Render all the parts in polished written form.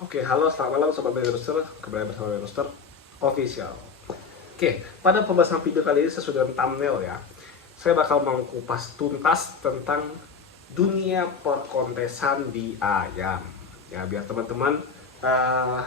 Oke, halo, selamat malam Sobat Baby Rooster, kembali bersama Baby Rooster Official. Oke, pada pembahasan video kali ini sesuai dengan thumbnail ya, saya bakal mengupas tuntas tentang dunia perkontesan di ayam. Ya, biar teman-teman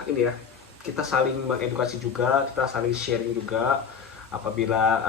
ini ya, kita saling mengedukasi juga, kita saling sharing juga. Apabila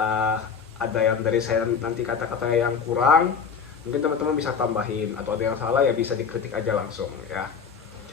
ada yang dari saya nanti kata-kata yang kurang, mungkin teman-teman bisa tambahin, atau ada yang salah ya bisa dikritik aja langsung ya,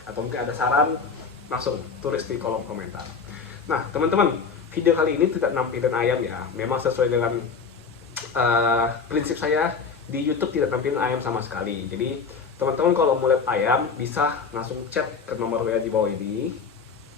atau mungkin ada saran langsung tulis di kolom komentar. Nah teman-teman, video kali ini tidak nampilin ayam ya, memang sesuai dengan prinsip saya di YouTube tidak nampilin ayam sama sekali. Jadi teman-teman kalau mau lihat ayam bisa langsung chat ke nomor WA di bawah ini,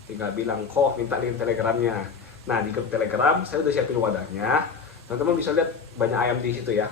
tinggal bilang kok minta link telegramnya. Nah di grup telegram saya udah siapin wadahnya, teman-teman bisa lihat banyak ayam di situ ya,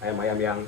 ayam-ayam yang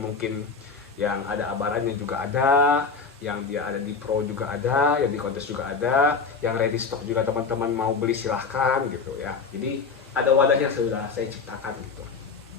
mungkin yang ada abarannya juga ada, yang dia ada di pro juga ada, yang di kontes juga ada, yang ready stock juga teman-teman mau beli silahkan gitu ya. Jadi ada wadahnya sudah saya ciptakan gitu.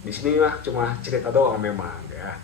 Di sini mah cuma cerita doang memang ya.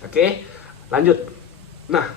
Oke, lanjut. Nah,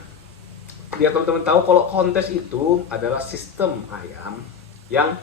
biar teman-teman tahu kalau kontes itu adalah sistem ayam yang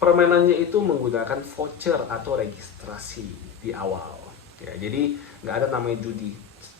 permainannya itu menggunakan voucher atau registrasi di awal. Ya, jadi nggak ada namanya judi,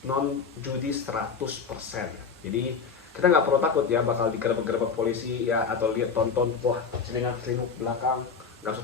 non judi 100%. Jadi kita nggak perlu takut ya bakal digerebek-gerebek polisi ya, atau lihat tonton wah selingkuh belakang, nggak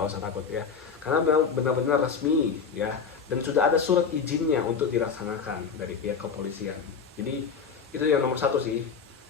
usah takut ya, karena memang benar-benar resmi ya, dan sudah ada surat izinnya untuk dilaksanakan dari pihak kepolisian. Jadi itu yang nomor satu sih,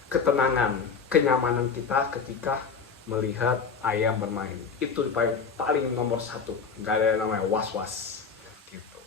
ketenangan, kenyamanan kita ketika melihat ayam bermain itu paling nomor satu, nggak ada yang namanya was-was gitu.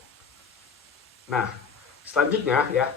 Nah selanjutnya ya,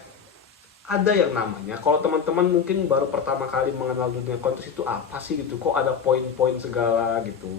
ada yang namanya, kalau teman-teman mungkin baru pertama kali mengenal dunia kontes itu apa sih gitu, kok ada poin-poin segala gitu.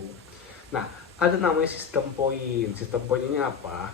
Nah ada namanya sistem poin. Sistem poin ini apa?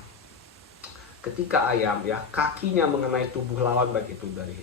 Ketika ayam ya kakinya mengenai tubuh lawan, baik itu dari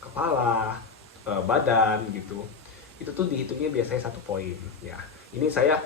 kepala, badan gitu, itu tuh dihitungnya biasanya 1 poin ya. Ini saya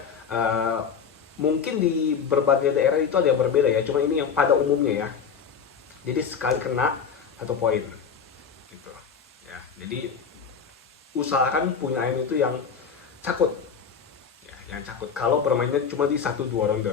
mungkin di berbagai daerah itu ada yang berbeda ya, cuma ini yang pada umumnya ya. Jadi sekali kena 1 poin gitu ya. Jadi usahakan punya ayam itu yang cakut ya, yang cakut. Kalau permainnya cuma di 1-2 ronde,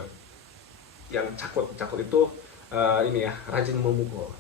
yang cakut itu ini ya, rajin memukul.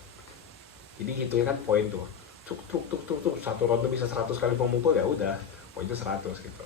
Jadi hitungnya kan poin tuh, tuk tuk tuk tuk tuk, 1 ronde bisa 100 kali memukul, ya udah poinnya 100 gitu.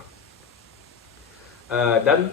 Dan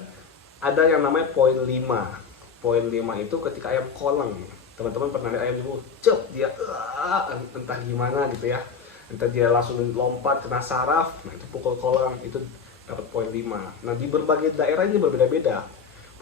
ada yang namanya poin 5. Poin 5 itu ketika ayam koleng. Teman-teman pernah lihat ayam itu cep dia entah gimana gitu ya, entah dia langsung lompat kena saraf, nah itu pukul koleng, itu dapat poin 5. Nah di berbagai daerah ini berbeda-beda.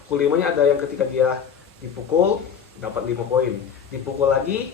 Pukul 5 nya ada yang ketika dia dipukul dapat 5 poin, dipukul lagi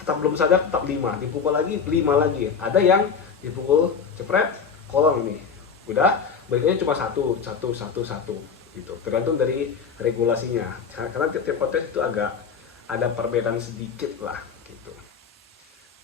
tetap belum sadar tetap 5, dipukul lagi 5 lagi. Ada yang dipukul cepret kolong nih udah baiknya cuma satu gitu, tergantung dari regulasinya, karena tiap kontes itu agak ada perbedaan sedikit lah gitu.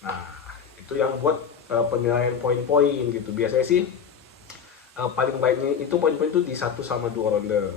Nah itu yang buat penilaian poin-poin gitu. Biasanya sih paling baiknya itu poin-poin itu di 1-2 ronde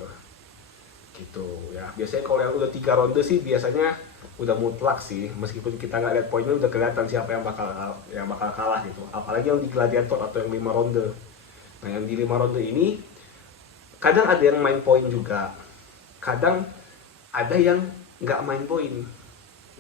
gitu ya. Biasanya kalau yang udah 3 ronde sih biasanya udah mutlak sih, meskipun kita nggak lihat poinnya udah kelihatan siapa yang bakal kalah gitu. Apalagi yang di gladiator atau yang 5 ronde. Nah yang di 5 ronde ini kadang ada yang main poin juga, kadang ada yang nggak main poin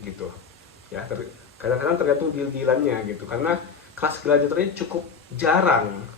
gitu ya. Kadang-kadang tergantung deal-dealannya gitu, karena kelas gladiatornya cukup jarang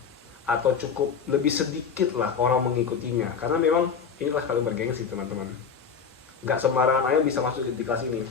atau cukup lebih sedikit lah orang mengikutinya, karena memang ini kelas paling bergengsi teman-teman. Nggak sembarangan ayam bisa masuk di kelas ini,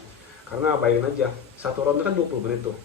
karena bayangin aja 1 ronde kan 20 menit tuh,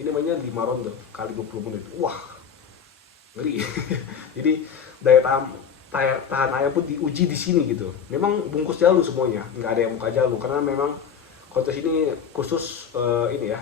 ini mainnya 5 ronde kali 20 menit, wah ngeri. Jadi daya tahan ayam pun diuji di sini gitu. Memang bungkus jalu semuanya, nggak ada yang buka jalu, karena memang kontes ini khusus ini ya,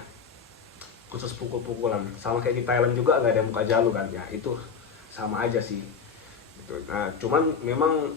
khusus pukul-pukulan. Sama kayak di Thailand juga nggak ada yang buka jalu kan ya, itu sama aja sih gitu. Nah cuman memang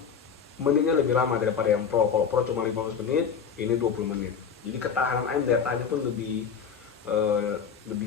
menitnya lebih lama daripada yang pro. Kalau pro cuma 15 menit, ini 20 menit. Jadi ketahanan ayam, daya tahannya pun lebih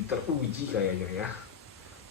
teruji kayaknya ya.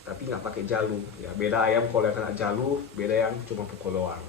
Tapi nggak pakai jalu ya, beda ayam kalau yang kena jalu, beda yang cuma pukul doang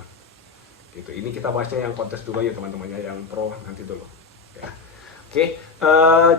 gitu. Ini kita bahasnya yang kontes dulu ya teman-teman ya, yang pro nanti dulu ya. Oke,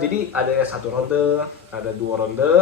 jadi ada 1 ronde, ada 2 ronde,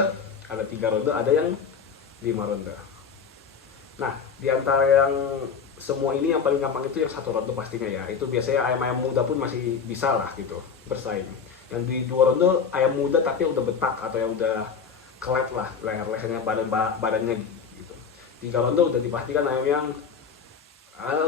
ada 3 ronde, ada yang 5 ronde. Nah, di antara yang semua ini yang paling gampang itu yang 1 ronde pastinya ya. Itu biasanya ayam-ayam muda pun masih bisa lah gitu bersaing. Yang di 2 ronde ayam muda tapi yang udah betak atau yang udah kelet lah leher-lehernya, badannya gitu. 3 ronde udah dipastikan ayam yang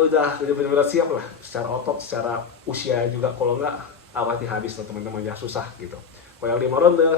udah benar-benar siap lah secara otot, secara usia juga. Kalau nggak pasti habis lah teman-teman ya, susah gitu. Kalau yang 5 ronde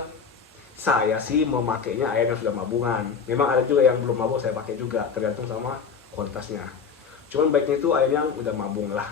saya sih memakainya ayam yang sudah mabungan. Memang ada juga yang belum mabung saya pakai juga, tergantung sama kualitasnya. Cuman baiknya itu ayam yang udah mabung lah,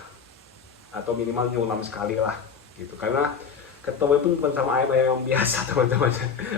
atau minimal nyulam sekali lah gitu. Karena ketemu pun bukan sama ayam-ayam yang biasa teman-teman,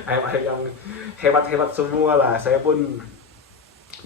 ayam-ayam yang hebat-hebat semua lah. Saya pun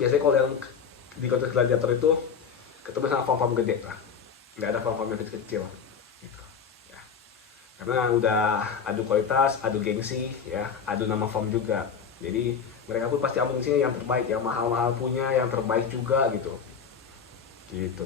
biasanya kalau yang di kontes gladiator itu ketemu sama farm-farm gede lah, nggak ada farm-farm yang kecil gitu ya. Karena udah adu kualitas, adu gengsi ya, adu nama farm juga. Jadi mereka pun pasti amunisinya yang terbaik, yang mahal-mahal punya, yang terbaik juga gitu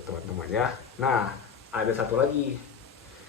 teman-teman ya. Nah, ada satu lagi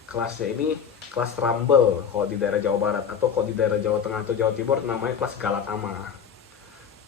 kelasnya, ini kelas Rumble kalau di daerah Jawa Barat, atau kalau di daerah Jawa Tengah atau Jawa Timur namanya kelas Galatama.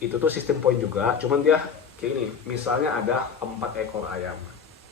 Itu tuh sistem poin juga, cuman dia kayak ini. Misalnya ada 4 ekor ayam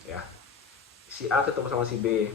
ya, si A ketemu sama si B,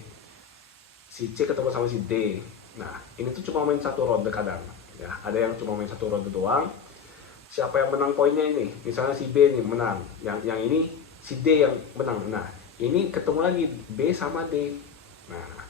si C ketemu sama si D. Nah, ini tuh cuma main 1 ronde kadang ya, ada yang cuma main 1 ronde doang. Siapa yang menang poinnya ini, misalnya si B nih menang, yang ini si D yang menang. Nah, ini ketemu lagi B sama D. Nah,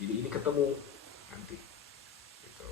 jadi ini ketemu nanti gitu.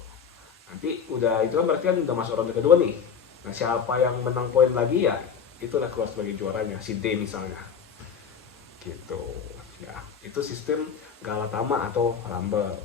Nanti udah itu kan berarti kan udah masuk ronde kedua nih. Nah, siapa yang menang poin lagi ya itulah keluar sebagai juaranya, si D misalnya gitu ya. Itu sistem Galatama atau Rumble.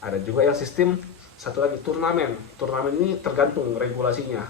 Ada juga yang sistem satu lagi, turnamen. Turnamen ini tergantung regulasinya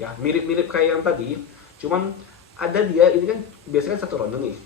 ya, mirip-mirip kayak yang tadi, cuman ada dia ini kan biasanya 1 ronde nih,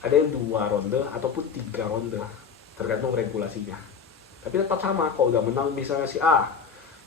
ada yang 2 ronde ataupun 3 ronde, tergantung regulasinya. Tapi tetap sama, kalau udah menang misalnya si A,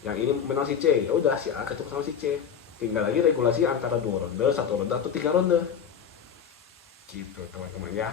yang ini menang si C, ya udah si A ketemu sama si C. Tinggal lagi regulasi antara 2 ronde, 1 ronde atau 3 ronde. Gitu teman-teman ya.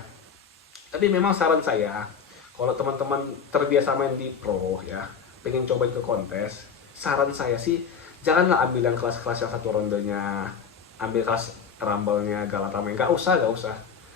Tapi memang saran saya, kalau teman-teman terbiasa main di pro ya, pengen coba ke kontes, saran saya sih janganlah ambil yang kelas-kelas yang 1 rondenya, ambil kelas Rumble-nya Galatama, nggak usah.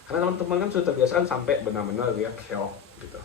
Karena teman-teman kan sudah terbiasa kan sampai benar-benar lihat keok gitu.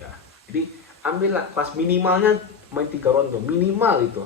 Ya. Jadi ambillah kelas minimalnya main 3 ronde minimal itu.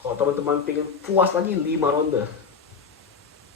Kalau teman-teman pengen puas lagi 5 ronde,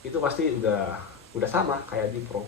itu pasti udah sama kayak di pro,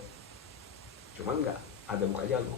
cuman nggak ada buka jago.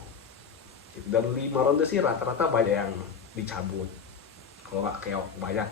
Dan 5 ronde sih rata-rata banyak yang dicabut, kalau nggak keok banyak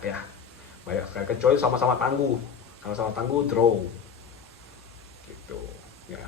sekali, kecuali sama-sama tangguh draw gitu ya.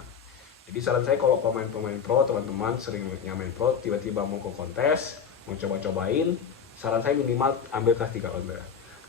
Jadi saran saya kalau pemain-pemain pro, teman-teman sering main pro, tiba-tiba mau ke kontes, mau coba-cobain, saran saya minimal ambil kelas 3 ronde.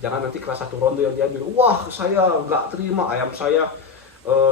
Jangan nanti kelas 1 ronde yang diambil, wah saya nggak terima, ayam saya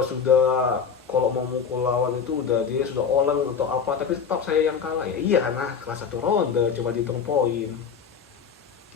sudah kalau mau mukul lawan itu dia sudah oleng atau apa, tapi tetap saya yang kalah. Ya iya, karena kelas 1 ronde cuma dihitung poin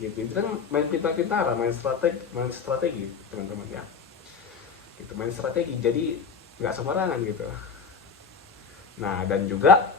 gitu. Itu kan main pintar-pintaran, main strategi teman-teman ya. Gitu, main strategi, jadi nggak sembarangan gitu. Nah, dan juga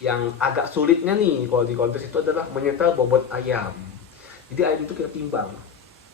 yang agak sulitnya nih kalau di kontes itu adalah menyetel bobot ayam. Jadi ayam itu kita timbang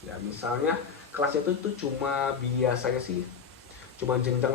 ya, misalnya kelasnya itu cuma biasanya sih cuma jenjang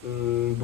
2,8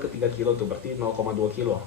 ke 3 kilo tuh, berarti 0,2 kilo.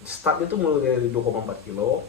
Startnya tuh mulai dari 2,4 kilo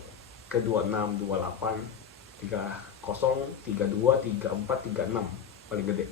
ke 26, 28, 30, 32, 34, 36 paling gede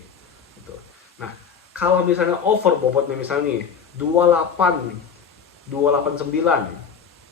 gitu. Nah, kalau misalnya over bobotnya misalnya nih 28, 289,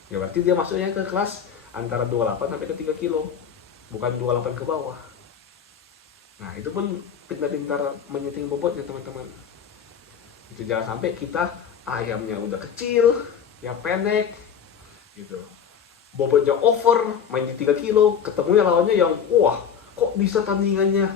ya berarti dia masuknya ke kelas antara 28 sampai ke 3 kilo, bukan 28 ke bawah. Nah, itu pun pintar-pintar menyeting bobotnya teman-teman. Itu jangan sampai kita ayamnya udah kecil, ya pendek gitu, bobotnya over, main di 3 kilo, ketemunya lawannya yang wah kok bisa tandingannya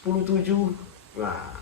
10-7. Nah,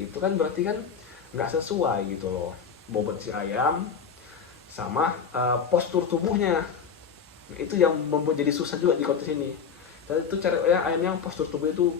itu kan berarti kan nggak sesuai gitu loh bobot si ayam sama postur tubuhnya. Nah, itu yang membuat jadi susah juga di kontes ini. Dan itu cari ayam yang postur tubuh itu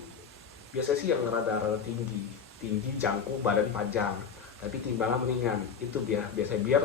biasanya sih yang rada-rada tinggi, jangkung, badan panjang, tapi timbangan mendingan. Itu biasanya biar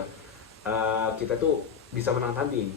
kita tuh bisa menang tanding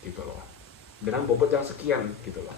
gitu loh, dengan bobot yang sekian gitu loh.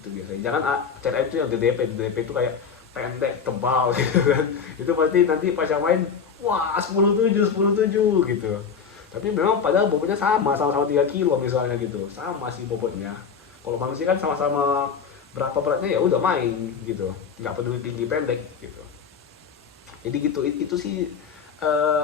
itu biasanya. Jangan cari ayam itu yang DDP itu kayak pendek tebal gitu kan, itu pasti nanti pas yang main wah 10-7 gitu. Tapi memang padahal bobotnya sama-sama 3 kilo misalnya gitu, sama sih bobotnya. Kalau manusia kan sama-sama berapa beratnya ya udah main gitu, nggak peduli tinggi pendek gitu. Jadi gitu, itu sih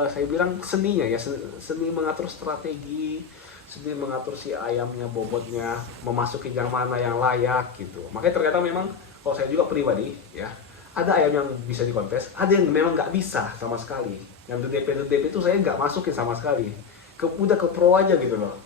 saya bilang seninya ya, seni mengatur strategi, seni mengatur si ayamnya, bobotnya, memasuki yang mana yang layak gitu. Makanya ternyata memang kalau saya juga pribadi ya, ada ayam yang bisa dikontes, ada yang memang nggak bisa sama sekali. Yang DDP itu saya nggak masukin sama sekali. Udah ke pro aja gitu loh.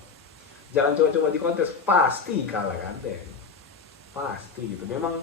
Jangan coba-coba dikontes, pasti kalah kan deh. Pasti gitu. Memang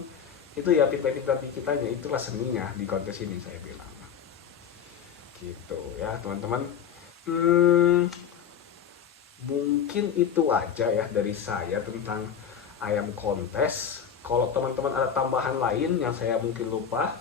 itu ya tipe-tipe kitanya, itulah seninya di kontes ini saya bilang. Gitu ya teman-teman. Mungkin itu aja ya dari saya tentang ayam kontes. Kalau teman-teman ada tambahan lain yang saya mungkin lupa,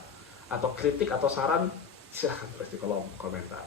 atau kritik atau saran, silahkan tulis di kolom komentar.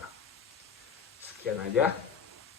Sekian aja,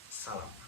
salam.